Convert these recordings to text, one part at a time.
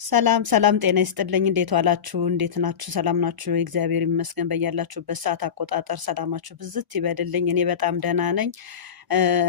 ሰላም ሰላም፣ ጤና ይስጥልኝ። እንዴት ዋላችሁ? እንዴት ናችሁ? ሰላም ናችሁ? እግዚአብሔር ይመስገን። በያላችሁበት ሰዓት አቆጣጠር ሰላማችሁ ብዝት ይበልልኝ። እኔ በጣም ደህና ነኝ።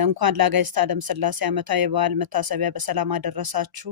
እንኳን ለአጋዕዝተ ዓለም ሥላሴ ዓመታዊ በዓል መታሰቢያ በሰላም አደረሳችሁ።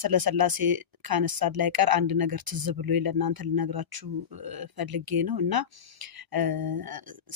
ስለ ሥላሴ ካነሳን ላይ ቀር አንድ ነገር ትዝ ብሎኝ ለእናንተ ልነግራችሁ ፈልጌ ነው እና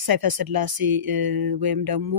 ሰይፈ ሥላሴ ወይም ደግሞ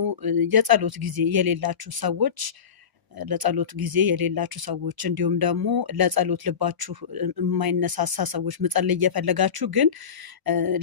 የጸሎት ጊዜ የሌላችሁ ሰዎች ለጸሎት ጊዜ የሌላችሁ ሰዎች እንዲሁም ደግሞ ለጸሎት ልባችሁ የማይነሳሳ ሰዎች መጸለይ እየፈለጋችሁ ግን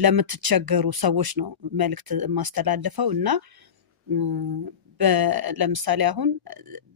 ለምትቸገሩ ሰዎች ነው መልእክት የማስተላልፈው እና ለምሳሌ አሁን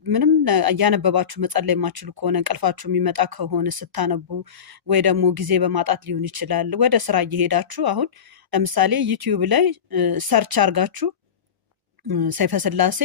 ምንም እያነበባችሁ መጸለይ የማትችሉ ከሆነ እንቅልፋችሁ የሚመጣ ከሆነ ስታነቡ ወይ ደግሞ ጊዜ በማጣት ሊሆን ይችላል። ወደ ስራ እየሄዳችሁ አሁን ለምሳሌ ዩቲዩብ ላይ ሰርች አርጋችሁ ሰይፈ ሥላሴ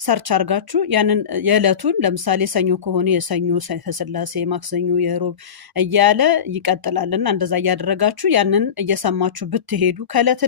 ሰርች አርጋችሁ ያንን የዕለቱን ለምሳሌ ሰኞ ከሆነ የሰኞ ሰይፈ ሥላሴ፣ ማክሰኞ የሮብ እያለ ይቀጥላልና እንደዛ እያደረጋችሁ ያንን እየሰማችሁ ብትሄዱ ከዕለት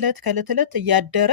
ዕለት እያደረ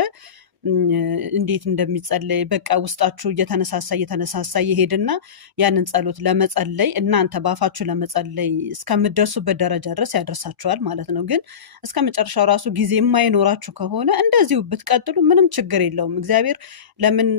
እንዴት እንደሚጸለይ በቃ ውስጣችሁ እየተነሳሳ ይሄድና ያንን ጸሎት ለመጸለይ እናንተ ባፋችሁ ለመጸለይ እስከምትደርሱበት ደረጃ ድረስ ያደርሳችኋል ማለት ነው። ግን እስከ መጨረሻው ራሱ ጊዜ የማይኖራችሁ ከሆነ እንደዚሁ ብትቀጥሉ ምንም ችግር የለውም። እግዚአብሔር ለምን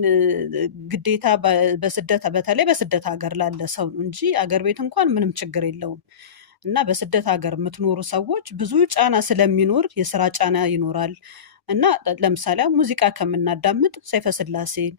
ግዴታ በስደት በተለይ በስደት ሀገር ላለ ሰው ነው እንጂ አገር ቤት እንኳን ምንም ችግር የለውም። እና በስደት ሀገር የምትኖሩ ሰዎች ብዙ ጫና ስለሚኖር የስራ ጫና ይኖራል እና ለምሳሌ ሙዚቃ ከምናዳምጥ ሰይፈ ሥላሴን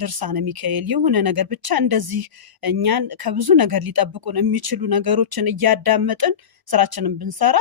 ድርሳነ ሚካኤል የሆነ ነገር ብቻ እንደዚህ እኛን ከብዙ ነገር ሊጠብቁን የሚችሉ ነገሮችን እያዳመጥን ስራችንን ብንሰራ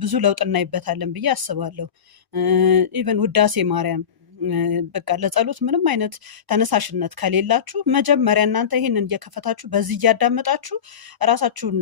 ብዙ ለውጥ እናይበታለን ብዬ አስባለሁ። ኢቨን ውዳሴ ማርያም በቃ ለጸሎት ምንም አይነት ተነሳሽነት ከሌላችሁ መጀመሪያ እናንተ ይሄንን እየከፈታችሁ በዚህ እያዳመጣችሁ ራሳችሁን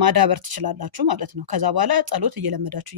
ማዳበር ትችላላችሁ ማለት ነው። ከዛ በኋላ ጸሎት እየለመዳችሁ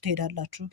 ትሄዳላችሁ።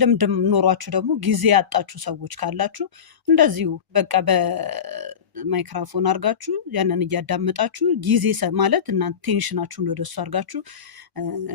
ልምድም ኖሯችሁ ደግሞ ጊዜ ያጣችሁ ሰዎች ካላችሁ እንደዚሁ በቃ በማይክራፎን አርጋችሁ ያንን እያዳመጣችሁ ጊዜ ማለት እናንተ ቴንሽናችሁን ወደሱ አርጋችሁ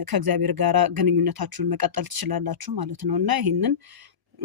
ከእግዚአብሔር ጋር ግንኙነታችሁን መቀጠል ትችላላችሁ ማለት ነው እና ይሄንን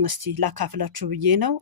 እስቲ ላካፍላችሁ ብዬ ነው።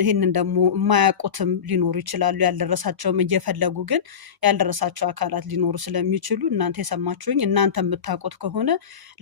ይህንን ደግሞ የማያውቁትም ሊኖሩ ይችላሉ፣ ያልደረሳቸውም እየፈለጉ ግን ያልደረሳቸው አካላት ሊኖሩ ስለሚችሉ እናንተ የሰማችሁኝ እናንተ የምታውቁት ከሆነ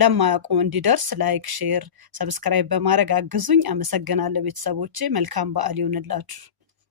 ለማያውቁ እንዲደርስ ላይክ፣ ሼር፣ ሰብስክራይብ በማድረግ አግዙኝ። አመሰግናለሁ ቤተሰቦቼ። መልካም በዓል ይሁንላችሁ።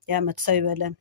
የዓመት ሰው ይበለን።